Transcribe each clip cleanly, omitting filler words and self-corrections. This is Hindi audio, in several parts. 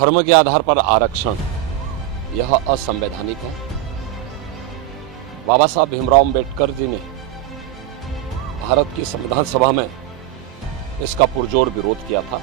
धर्म के आधार पर आरक्षण यह असंवैधानिक है। बाबा साहब भीमराव अंबेडकर जी ने भारत की संविधान सभा में इसका पुरजोर विरोध किया था,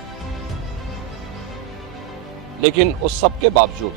लेकिन उस सब के बावजूद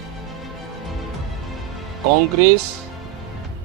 कांग्रेस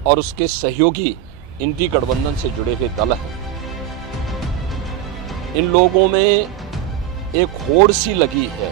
और उसके सहयोगी इंडी गठबंधन से जुड़े हुए दल हैं, इन लोगों में एक होड़ सी लगी है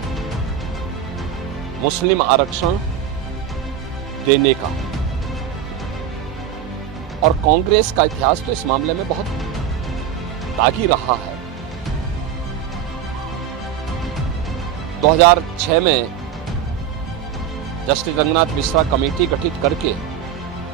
मुस्लिम आरक्षण देने का। और कांग्रेस का इतिहास तो इस मामले में बहुत दागी रहा है। 2006 में जस्टिस रंगनाथ मिश्रा कमेटी गठित करके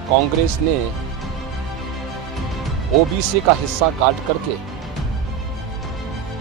कांग्रेस ने ओबीसी का हिस्सा काट करके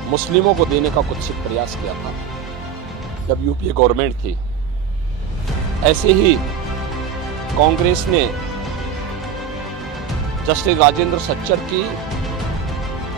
मुस्लिमों को देने का कुत्सित प्रयास किया था जब यूपीए गवर्नमेंट थी। ऐसे ही कांग्रेस ने जस्टिस राजेंद्र सच्चर की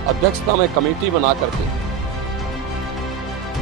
अध्यक्षता में कमेटी बना करके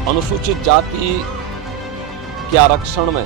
अनुसूचित जाति के आरक्षण में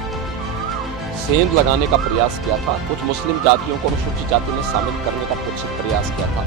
सेंध लगाने का प्रयास किया था। कुछ मुस्लिम जातियों को अनुसूचित जाति में शामिल करने का कुत्सित प्रयास किया था।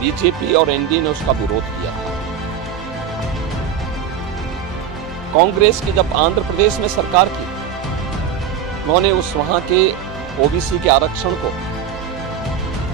बीजेपी और एनडीए ने उसका विरोध किया था। कांग्रेस की जब आंध्र प्रदेश में सरकार थी, उन्होंने उस वहां के ओबीसी के आरक्षण को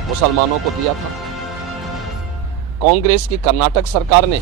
मुसलमानों को दिया था। कांग्रेस की कर्नाटक सरकार ने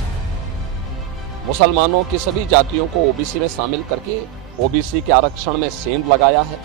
मुसलमानों की सभी जातियों को ओबीसी में शामिल करके ओबीसी के आरक्षण में सेंध लगाया है।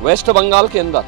वेस्ट बंगाल के अंदर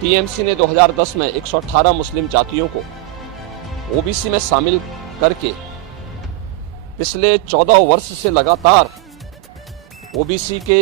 टीएमसी ने 2010 में 118 मुस्लिम जातियों को ओबीसी में शामिल करके पिछले 14 वर्ष से लगातार ओबीसी के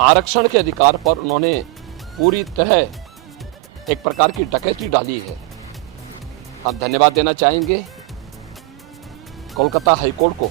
आरक्षण के अधिकार पर उन्होंने पूरी तरह एक प्रकार की डकैती डाली है। हम धन्यवाद देना चाहेंगे कोलकाता हाईकोर्ट को,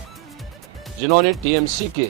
जिन्होंने टीएमसी के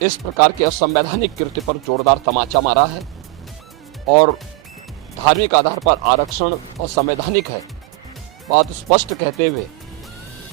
इस प्रकार के असंवैधानिक कृत्य पर जोरदार तमाचा मारा है और धार्मिक आधार पर आरक्षण असंवैधानिक है बात स्पष्ट कहते हुए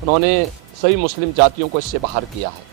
उन्होंने सभी मुस्लिम जातियों को इससे बाहर किया है।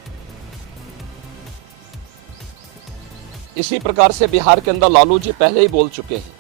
इसी प्रकार से बिहार के अंदर लालू जी पहले ही बोल चुके हैं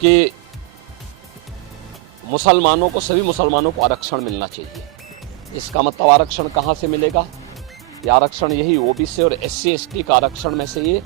कि मुसलमानों को, सभी मुसलमानों को आरक्षण मिलना चाहिए। इसका मतलब आरक्षण कहां से मिलेगा? ये आरक्षण यही ओबीसी और एससी एसटी का आरक्षण में से ये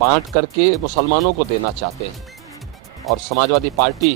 बांट करके मुसलमानों को देना चाहते हैं। और समाजवादी पार्टी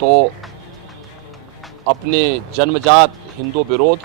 तो अपने जन्मजात हिंदू विरोध,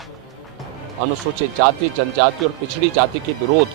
अनुसूचित जाति, जनजाति और पिछड़ी जाति के विरोध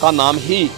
का नाम ही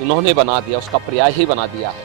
इन्होंने बना दिया, उसका पर्याय ही बना दिया है।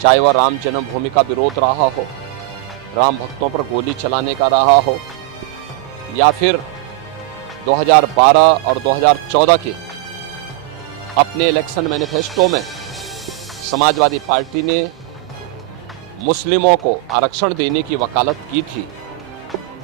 चाहे वह राम जन्मभूमि का विरोध रहा हो, राम भक्तों पर गोली चलाने का रहा हो, या फिर 2012 और 2014 के अपने इलेक्शन मैनिफेस्टो में समाजवादी पार्टी ने मुस्लिमों को आरक्षण देने की वकालत की थी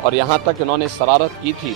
और यहां तक इन्होंने शरारत की थी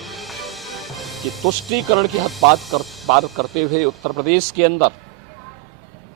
कि तुष्टीकरण की हद पार करते हुए उत्तर प्रदेश के अंदर,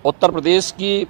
उत्तर प्रदेश की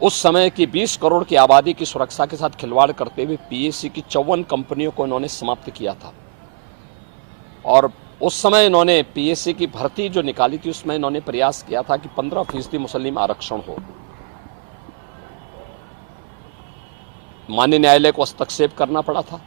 उस समय की 20 करोड़ की आबादी की सुरक्षा के साथ खिलवाड़ करते हुए पीएससी की 54 कंपनियों को इन्होंने समाप्त किया था। और उस समय इन्होंने पीएससी की भर्ती जो निकाली थी उसमें इन्होंने प्रयास किया था कि 15% मुस्लिम आरक्षण हो। माननीय न्यायालय को हस्तक्षेप करना पड़ा था।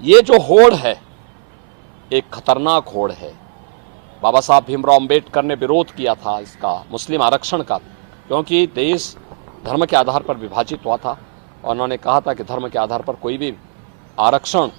ये जो होड़ है एक खतरनाक होड़ है। बाबा साहब भीमराव अंबेडकर ने विरोध किया था इसका, मुस्लिम आरक्षण का, क्योंकि देश धर्म के आधार पर विभाजित हुआ था और उन्होंने कहा था कि धर्म के आधार पर कोई भी आरक्षण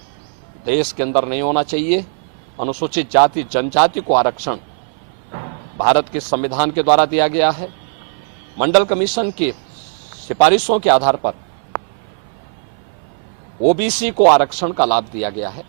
देश के अंदर नहीं होना चाहिए। अनुसूचित जाति, जनजाति को आरक्षण भारत के संविधान के द्वारा दिया गया है। मंडल कमीशन की सिफारिशों के आधार पर ओबीसी को आरक्षण का लाभ दिया गया है।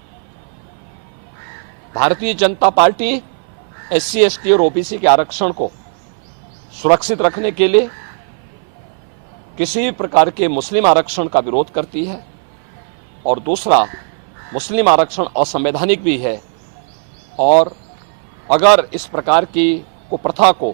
Bharatiya Janata party SC ST और ओबीसी के आरक्षण को सुरक्षित रखने के लिए किसी भी प्रकार के मुस्लिम आरक्षण का विरोध करती है और दूसरा, मुस्लिम आरक्षण असंवैधानिक भी है और अगर इस प्रकार की कुप्रथा को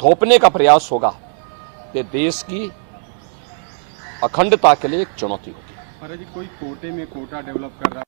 थोपने का प्रयास होगा तो देश की अखंडता के लिए एक चुनौती होगी। महाराज जी, कोई कोटे में कोटा डेवलप कर रहा है,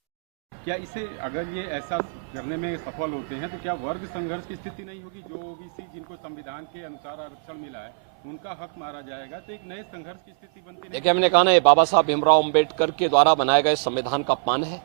क्या इसे अगर ये ऐसा करने में सफल होते हैं तो क्या वर्ग संघर्ष की स्थिति नहीं होगी? जो ओबीसी जिनको संविधान के अनुसार आरक्षण मिला है उनका हक मारा जाएगा तो एक नए संघर्ष की स्थिति बनती नहीं? देखिए, हमने कहा ना, ये बाबा साहब भीमराव अंबेडकर के द्वारा बनाए गए संविधान का अपमान है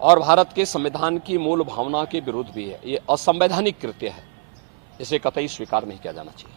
और भारत के संविधान की मूल भावना के विरुद्ध भी है। ये असंवैधानिक कृत्य है, इसे कतई स्वीकार नहीं किया जाना चाहिए।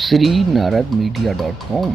श्रीनारदमीडिया.com